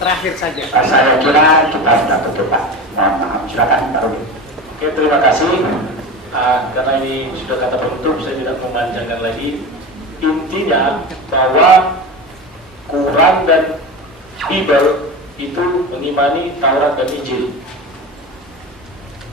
terakhir saja. Saya kira kita sudah tutup, Pak. Mohon maaf, silakan Pak Rudi. Oke, terima kasih. Karena ini sudah kata penutup, saya tidak memanjangkan lagi. Intinya bahwa Quran dan Bible itu mengimani Taurat dan Injil.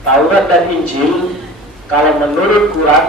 Taurat dan Injil, kalau menurut Quran,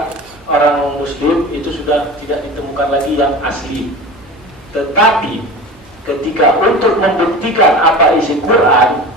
orang Muslim itu sudah tidak ditemukan lagi yang asli. Tetapi ketika untuk membuktikan apa isi Quran,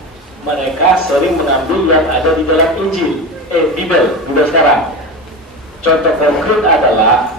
mereka sering mengambil yang ada di dalam Injil, Bible sekarang. Contoh konkret adalah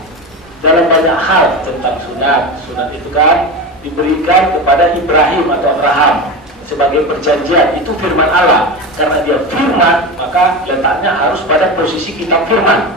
dalam banyak hal tentang sunat itu kan diberikan kepada Ibrahim atau Abraham sebagai perjanjian, itu firman Allah. Karena dia firman, maka letaknya harus pada posisi kitab firman.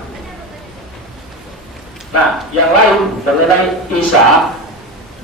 Nah, yang lain mengenai Isa,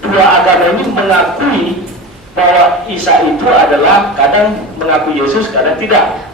dua agama ini mengakui bahwa Isa itu adalah kadang mengaku Yesus, kadang tidak.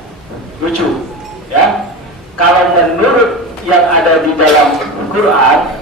Lucu, ya. Kalau menurut yang ada di dalam Quran,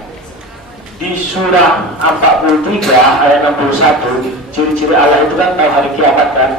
di surah 43 ayat 61, ciri-ciri Allah itu kan tahu hari kiamat kan.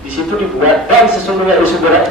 Di situ dibuat, dan sesungguhnya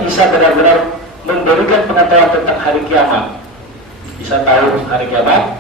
Isa benar-benar memberikan pengetahuan tentang hari kiamat. Isa tahu hari kiamat.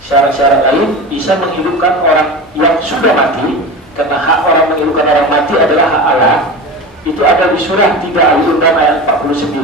Syarat-syarat lain, Isa menghidupkan orang yang sudah mati, karena hak orang menghidupkan orang mati adalah hak Allah. Itu ada di surah 3 Al-Imran ayat 49.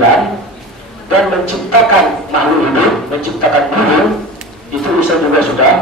Dan menciptakan makhluk hidup, menciptakan burung, itu Isa juga sudah.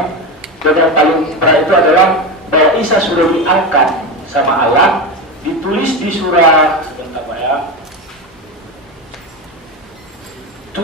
Dan yang paling berat itu adalah bahwa Isa sudah diangkat sama Allah. Ditulis di surah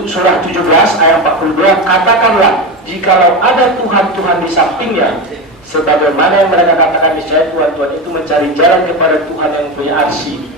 surah 17 ayat 42, katakanlah jikalau ada Tuhan-Tuhan di sampingnya, sebagaimana yang mereka katakan niscaya Tuhan-Tuhan itu mencari jalan kepada Tuhan yang punya arsy.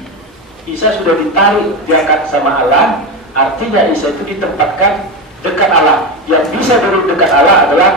Isa sudah ditarik, diangkat sama Allah. Artinya Isa itu ditempatkan dekat Allah. Yang bisa duduk dekat Allah adalah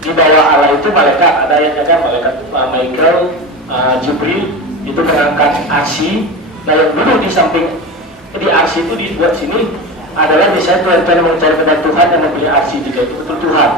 di bawah Allah itu malaikat. Ada yang kan malaikat Michael, Jibril itu mengangkat arsy. Nah, yang duduk di samping di arsy itu dibuat sini adalah misalnya Tuhan-Tuhan yang mencari kepada Tuhan yang mempunyai arsy, jika itu betul Tuhan.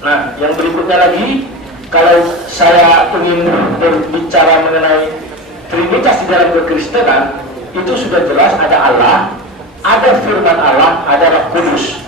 Nah, yang berikutnya lagi, kalau saya ingin berbicara mengenai Trinitas di dalam kekristenan, itu sudah jelas ada Allah, ada firman Allah, ada Roh Kudus.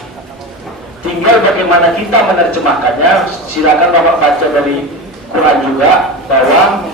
Tinggal bagaimana kita menerjemahkannya. Silakan Bapak baca dari Quran juga bahwa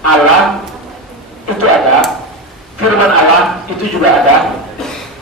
Allah itu ada, firman Allah itu juga ada,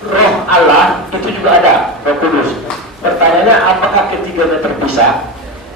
Roh Allah itu juga ada, Roh Kudus. Pertanyaannya, apakah ketiganya terpisah?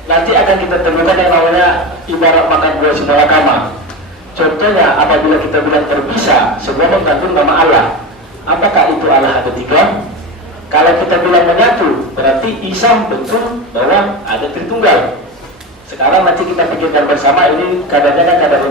Nanti akan kita temukan yang namanya ibarat makan buah simalakama. Contohnya, apabila kita bilang terpisah, semua mengandung nama Allah. Apakah itu Allah ada tiga? Kalau kita bilang menyatu, berarti Isa betul bahwa ada Tritunggal. Sekarang nanti kita pikirkan bersama, ini kadarnya kan kadar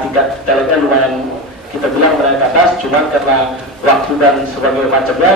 tingkat talentnya lumayan, kita bilang menaik ke atas, cuma karena waktu dan sebagainya macamnya,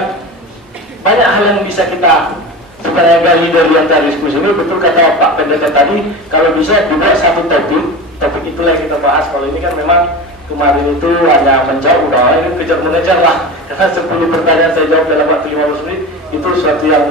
banyak hal yang bisa kita sebenarnya gali dari antara diskusi ini. Betul kata Pak Pendeta tadi, kalau bisa dibuat satu topik itulah yang kita bahas. Kalau ini kan memang kemarin itu hanya menjawab, udah ini kejar mengejar lah, karena 10 pertanyaan saya jawab dalam waktu 15 menit, itu sesuatu yang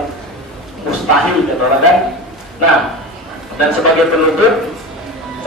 mustahil kata orang kan. Nah, dan sebagai penutup,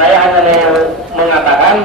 saya hanya mau mengatakan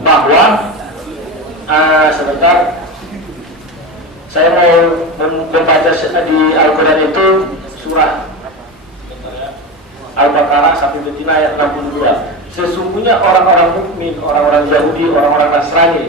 bahwa sebentar, saya mau membaca di Al-Quran itu surah Al-Baqarah sampai betina ayat 62. Sesungguhnya orang-orang mukmin, orang-orang Yahudi, orang-orang Nasrani,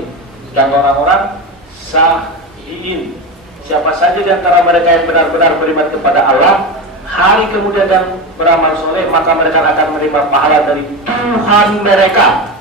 dan orang-orang Sahiin, siapa saja di antara mereka yang benar-benar beriman kepada Allah, hari kemudian dan beramal soleh, maka mereka akan menerima pahala dari Tuhan mereka.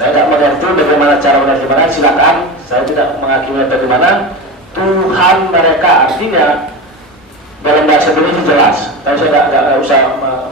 Saya tidak mengerti bagaimana cara menerjemahkan, silakan. Saya tidak menghakimi bagaimana. Tuhan mereka artinya dalam bahasa Indonesia jelas, tapi saya tidak usah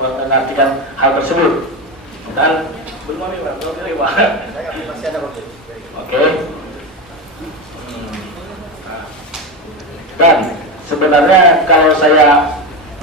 mengartikan hal tersebut. Dan belum ada masih ada. Oke. Dan sebenarnya kalau saya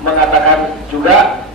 mengatakan juga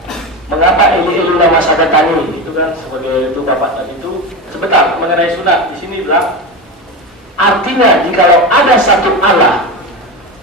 mengapa Eli lama sabatani itu kan sebagai itu bapak tadi itu sebentar mengenai sunat di sini bilang artinya jikalau ada satu Allah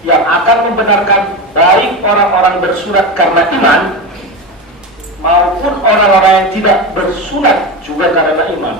yang akan membenarkan baik orang-orang bersunat karena iman maupun orang-orang yang tidak bersunat juga karena iman.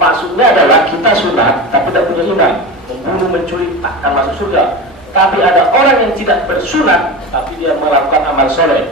Maksudnya adalah kita sunat tapi tidak punya iman, membunuh, mencuri akan masuk surga. Tapi ada orang yang tidak bersunat tapi dia melakukan amal soleh.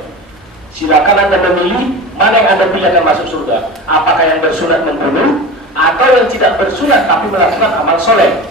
Silakan Anda memilih mana yang Anda pilih akan masuk surga. Apakah yang bersunat membunuh atau yang tidak bersunat tapi melakukan amal soleh.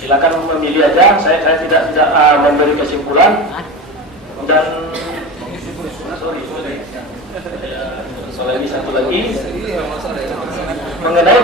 Silakan memilih aja. Saya tidak memberi kesimpulan. Dan soal ini satu lagi mengenai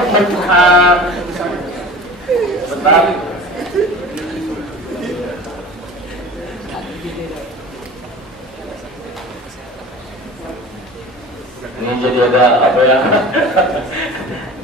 bentar. Ini jadi ada apa ya?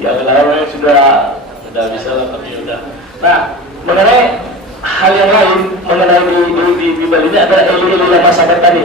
Yang lain sudah bisa lah, tapi udah. Nah, mengenai hal yang lain mengenai di Bible ini adalah Eli lama sahabat tadi.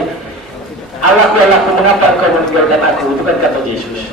Allahku, mengapa engkau meninggalkan aku? Itu kan kata Yesus.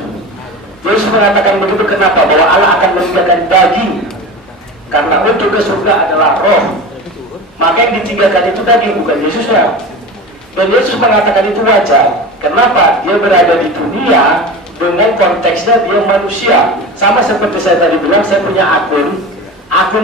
Yesus mengatakan begitu kenapa? Bahwa Allah akan meninggalkan daging. Karena untuk ke surga adalah roh. Maka yang ditinggalkan itu daging, bukan Yesusnya. Dan Yesus mengatakan itu wajar. Kenapa? Dia berada di dunia dengan konteksnya dia manusia. Sama seperti saya tadi bilang, saya punya akun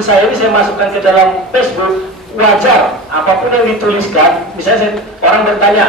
saya ini saya masukkan ke dalam Facebook. Wajar, apapun yang dituliskan. Misalnya orang bertanya,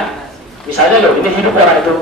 misalnya loh, ini hidup orang itu,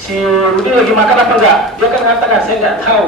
si Rudi lagi makan apa enggak? Dia kan katakan, saya enggak tahu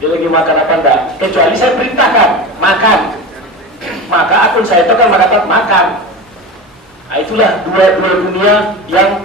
dia lagi makan apa enggak, kecuali saya perintahkan makan. Maka akun saya itu kan mengatakan makan. Nah, itulah dua dunia yang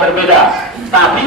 berbeda. Tapi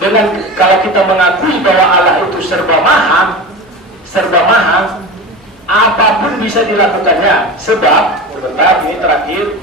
dengan kalau kita mengakui bahwa Allah itu serba maha, apapun bisa dilakukannya. Sebab sebentar, ini terakhir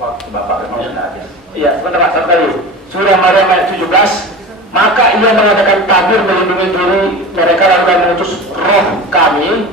waktu Bapak memang sudah habis. Iya, sebentar tadi. Surah Maryam ayat 17. Maka ia mengadakan tabir melindungi diri mereka lalu mengutus roh kami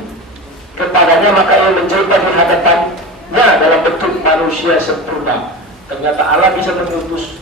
kepadanya, maka ia menjadi di hadapannya dalam bentuk manusia sempurna. Ternyata Allah bisa mengutus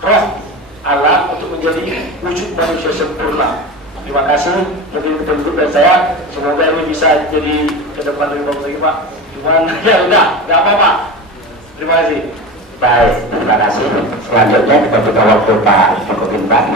roh Allah untuk menjadi wujud manusia sempurna. Terima kasih mungkin petunjuk dari saya. Semoga ini bisa jadi ke depan lebih bagus lagi, Pak. Cuman ya udah, nggak apa-apa. Terima kasih. Baik, terima kasih. Selanjutnya kita buka waktu Pak Joko Bintang.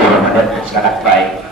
Sangat baik.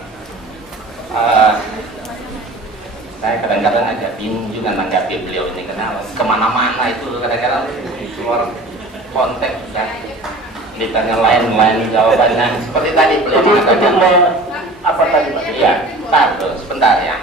Saya kadang-kadang agak bingung juga menanggapi beliau ini, karena kemana-mana itu kadang-kadang keluar konteks dan ditanya lain jawabannya. Seperti tadi beliau mengatakan apa tadi, Pak? Iya, sebentar ya.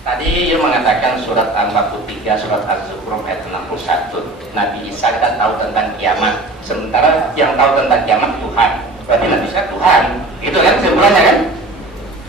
Tadi ia mengatakan surat Al-43, surat Az-Zukhruf ayat 61, Nabi Isa kita tahu tentang kiamat, sementara yang tahu tentang kiamat Tuhan. Berarti Nabi Isa Tuhan, gitu kan kesimpulannya kan?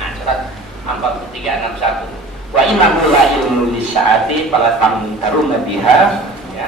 Nah, surat 43, 61. Wa innahu la ilmu lisya'ati fala tamtaruna biha, ya.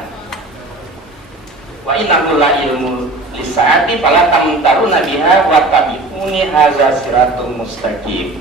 Wa innahu la ilmu lisya'ati fala tamtaruna biha wa tabi'uni hadza siratum mustaqim.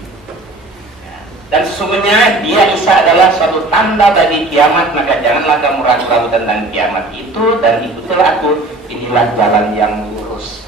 Dan sesungguhnya dia Isa adalah suatu tanda bagi kiamat, maka janganlah kamu ragu-ragu tentang kiamat itu, dan ikutilah aku, inilah jalan yang lurus.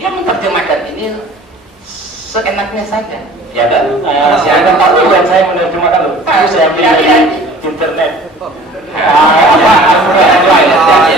Dia menerjemahkan ini seenaknya saja. Ya kan? Saya ada tahu yang saya menerjemahkan loh. Itu saya ambil dari internet.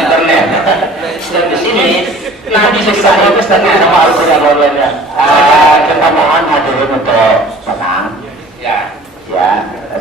Internet. Dan di sini Nanti bisa protes tadi sama Al-Quran online-nya. Kita mohon hadirin untuk tenang. Ya,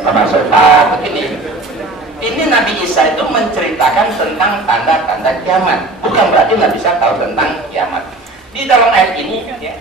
termasuk begini. Ini Nabi Isa itu menceritakan tentang tanda-tanda kiamat. Bukan berarti Nabi Isa tahu tentang kiamat. Di dalam ayat ini, ya,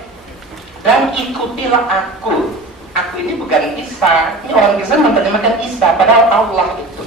dan ikutilah aku. Aku ini bukan Isa. Ini orang Kristen menerjemahkan Isa, padahal Allah itu.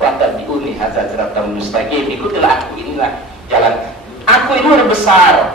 Wattabi'uni hadza siratal mustaqim. Ikutilah aku, inilah jalan. Aku ini huruf besar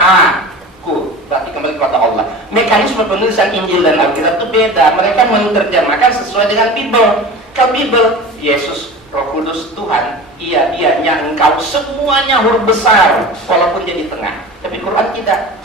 aku. Berarti kembali kepada Allah. Mekanisme penulisan Injil dan Alkitab itu beda. Mereka menerjemahkan sesuai dengan Bible. Kalau Bible, Yesus, Roh Kudus, Tuhan, iya, dianya, engkau, semuanya huruf besar, walaupun jadi tengah. Tapi Quran tidak.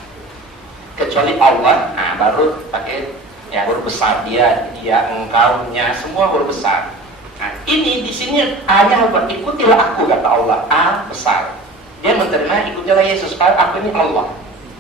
Kecuali Allah, nah baru pakai ya huruf besar, dia, engkau, nya, semua huruf besar. Nah, ini di sini hanya ikutilah aku, kata Allah, A besar. Dia menerima ikutilah Yesus, aku ini Allah.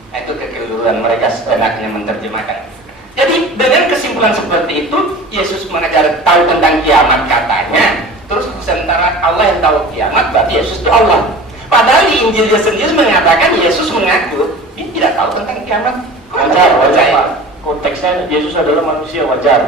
Nah, itu kekeliruan mereka sebenarnya menerjemahkan. Jadi dengan kesimpulan seperti itu, Yesus mengajar tahu tentang kiamat katanya, Terus sementara Allah yang tahu kiamat, berarti Yesus itu Allah. Padahal di Injilnya sendiri mengatakan Yesus mengaku dia tidak tahu tentang kiamat. Wajar, wajar Pak. Konteksnya Yesus adalah manusia, wajar.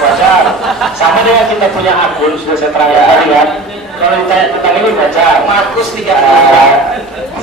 Wajar. Sama dengan kita punya akun, sudah saya terangkan tadi kan. Kalau ditanya tentang ini wajar. Markus 33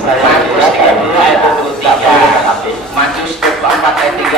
Markus 30 ayat 23 Matius 24 ayat 30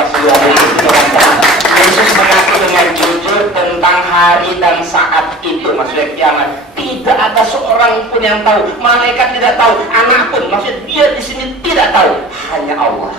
Yesus mengaku dengan jujur tentang hari dan saat itu, maksudnya kiamat. Tidak ada seorang pun yang tahu, malaikat tidak tahu, anak pun, maksudnya dia di sini tidak tahu, hanya Allah.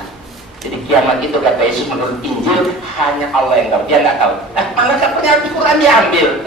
Jadi kiamat itu kata Yesus menurut Injil hanya Allah yang tahu, dia nggak tahu. Nah, malaikat punya Al-Quran diambil.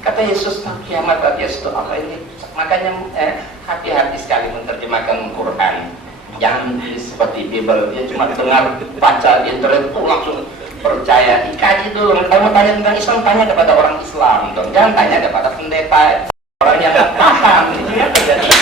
Kata Yesus, kiamat kata Yesus itu apa ini? Makanya hati-hati sekali menerjemahkan Quran. Jangan seperti Bible, dia cuma dengar baca di internet itu langsung percaya. Dikaji dulu. Kalau mau tanya tentang Islam, tanya kepada orang Islam dong. Jangan tanya kepada pendeta, orang yang nggak paham. Ini yang terjadi.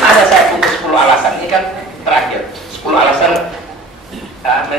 Ada saya buku 10 alasan. Ini kan terakhir. 10 alasan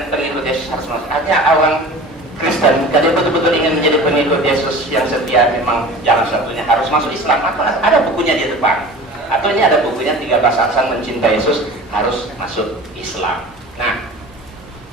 pengikut Yesus harus masuk. Hanya orang Kristen, kalau betul-betul ingin menjadi pengikut Yesus yang setia, memang jalan satunya harus masuk Islam. Atau ada bukunya di depan. Atau ini ada bukunya 13 alasan mencintai Yesus, harus masuk Islam. Nah,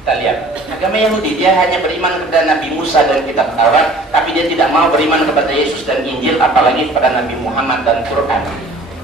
kita lihat agama Yahudi, dia hanya beriman kepada Nabi Musa dan kitab Taurat, tapi dia tidak mau beriman kepada Yesus dan Injil, apalagi kepada Nabi Muhammad dan Quran.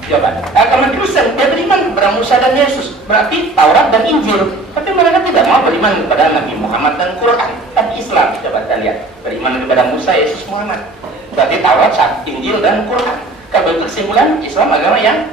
Coba, agama Kristen dia beriman kepada Musa dan Yesus, berarti Taurat dan Injil, tapi mereka tidak mau beriman kepada Nabi Muhammad dan Quran. Tapi Islam, coba kita lihat, beriman kepada Musa, Yesus, Muhammad, berarti Taurat, Injil dan Quran. Kalau itu kesimpulan, Islam agama yang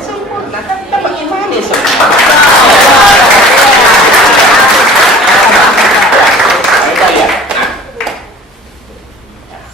sempurna, kan kita mengimani semua. Kita lihat. Nah,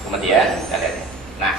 kemudian kita lihat. Nah,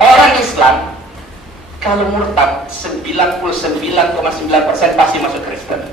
orang Islam kalau murtad 99,9% pasti masuk Kristen.